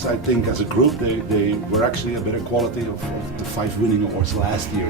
products, I think as a group, they were actually a better quality of the 5 winning awards last year,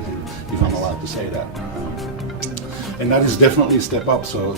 if I'm allowed to say that. And that is definitely a step up. So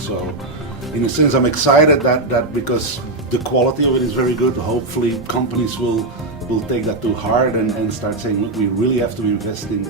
in a sense, I'm excited that because the quality of it is very good, hopefully companies will take that to heart and start saying, look, we really have to invest in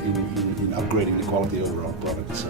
upgrading the quality of our product. So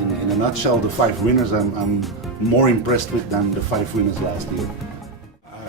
in a nutshell, the 5 winners I'm more impressed with than the 5 winners last year.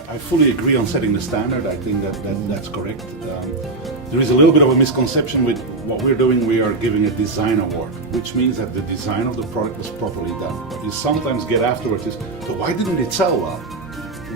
I fully agree on setting the standard. I think that's correct. There is a little bit of a misconception with what we're doing. We are giving a design award, which means that the design of the product was properly done. What you sometimes get afterwards is, so why didn't it sell well?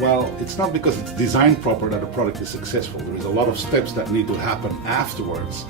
Well, it's not because it's designed proper that a product is successful. There is a lot of steps that need to happen afterwards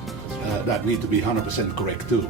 that need to be 100% correct too.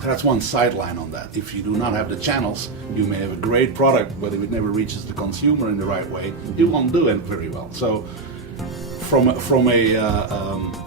That's one sideline on that. If you do not have the channels, you may have a great product, but if it never reaches the consumer in the right way, it won't do it very well. So from a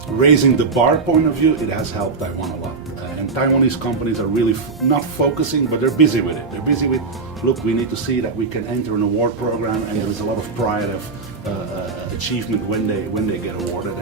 raising the bar point of view, it has helped Taiwan a lot. And Taiwanese companies are really not focusing, but they're busy with it. They're busy with, look, we need to see that we can enter an award program, and there is a lot of pride of achievement when they get awarded.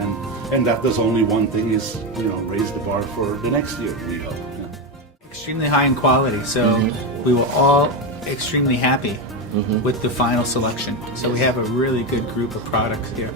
And that does only one thing, is raise the bar for the next year, we hope. Extremely high in quality, so we were all extremely happy with the final selection. So we have a really good group of products here.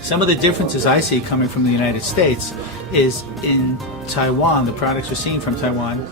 Some of the differences I see coming from the United States is in Taiwan, the products we're seeing from Taiwan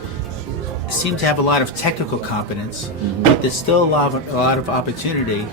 seem to have a lot of technical competence, but there's still a lot of opportunity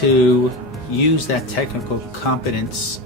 to use that technical competence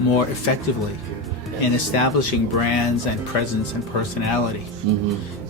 more effectively in establishing brands and presence and personality,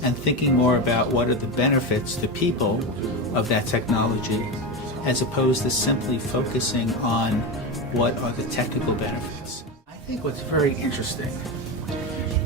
and thinking more about what are the benefits to people of that technology, as opposed to simply focusing on what are the technical benefits. I think what's very interesting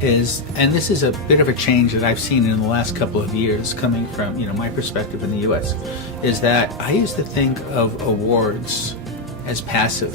is, and this is a bit of a change that I've seen in the last couple of years coming from my perspective in the US, is that I used to think of awards as passive.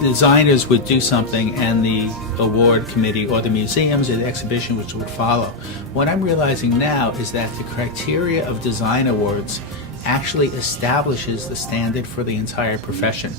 Designers would do something and the award committee or the museums or the exhibition which would follow. What I'm realizing now is that the criteria of design awards actually establishes the standard for the entire profession.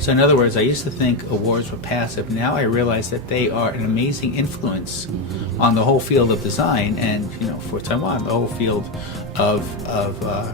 So in other words, I used to think awards were passive. Now I realize that they are an amazing influence on the whole field of design, and for Taiwan, the whole field of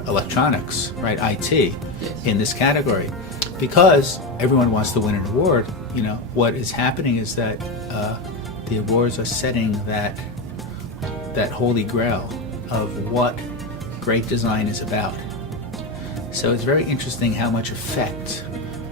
electronics, right, IT, in this category. Because everyone wants to win an award, what is happening is that the awards are setting that holy grail of what great design is about. So it's very interesting how much effect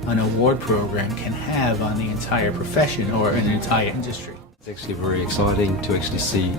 an award program can have on the entire profession or an entire industry. It's actually very exciting to actually see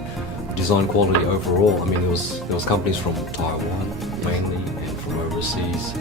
design quality overall. I mean, there was companies from Taiwan mainly and from overseas,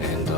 and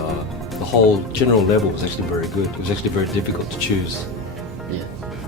the whole general level was actually very good. It was actually very difficult to choose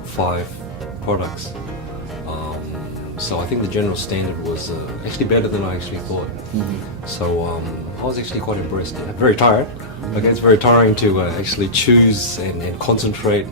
5 products. So I think the general standard was actually better than I actually thought. So I was actually quite impressed. Very tired. Okay, it's very tiring to actually choose and concentrate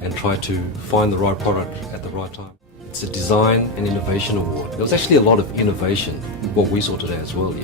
and try to find the right product at the right time. It's a design and innovation award. There was actually a lot of innovation, what we saw today as well,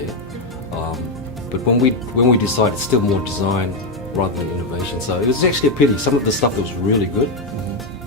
but when we decided, it's still more design rather than innovation. So it was actually a pity. Some of the stuff that was really good,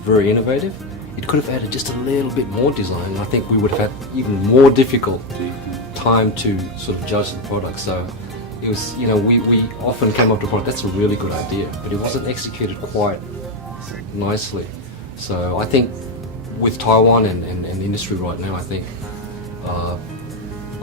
very innovative, it could have added just a little bit more design, and I think we would have had even more difficult time to sort of judge the product. So it was, we often came up to a product, that's a really good idea, but it wasn't executed quite nicely. So I think with Taiwan and the industry right now, I think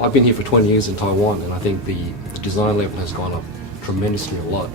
I've been here for 20 years in Taiwan, and I think the design level has gone up tremendously a lot.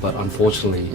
But unfortunately,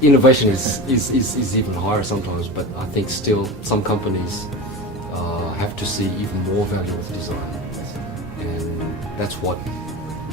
innovation is even higher sometimes. But I think still some companies have to see even more value with design, and that's what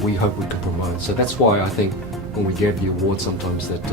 we hope we can promote. So that's why I think when we gave the award sometimes that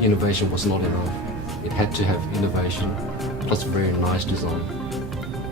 innovation was not enough. It had to have innovation plus very nice design.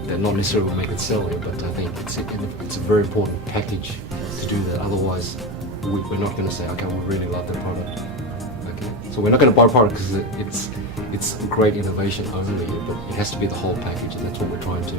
That not necessarily will make it sell here, but I think it's a very important package to do that. Otherwise, we're not going to say, okay, we really love the product. Okay, so we're not going to buy a product because it's great innovation only, but it has to be the whole package, and that's what we're trying to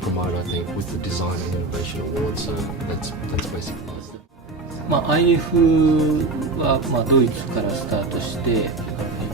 promote, I think, with the Design and Innovation Awards. So that's basically it. IF はドイツからスタートして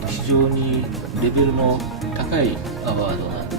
非常にレベルの高いアワードなんで、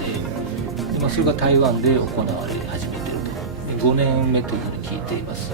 それが台湾で行われ始めていると5年目というふうに聞いています。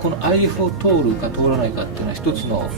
この IF を通るか通らないかっていうのは一つの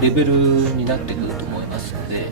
レベルになってくると思いますので、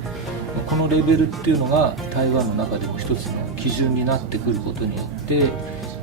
このレベルっていうのが台湾の中でも一つの基準になってくることによって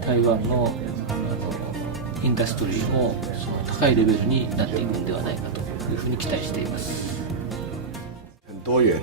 台湾のインダストリーもその高いレベルになっていくんではないかというふうに期待しています。很多元、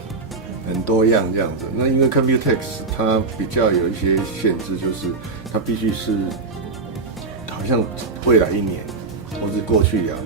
很多样这样子。那因为 COMPUTEX 它比较有一些限制，就是它必须是好像未来1年或是过去2年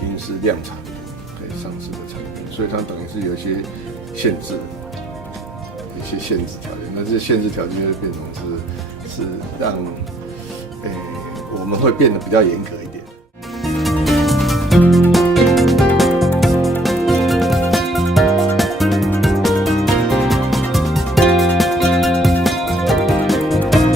已经是量产可以上市的产品，所以它等于是有一些限制，一些限制条件。那这限制条件就变成是让我们会变得比较严格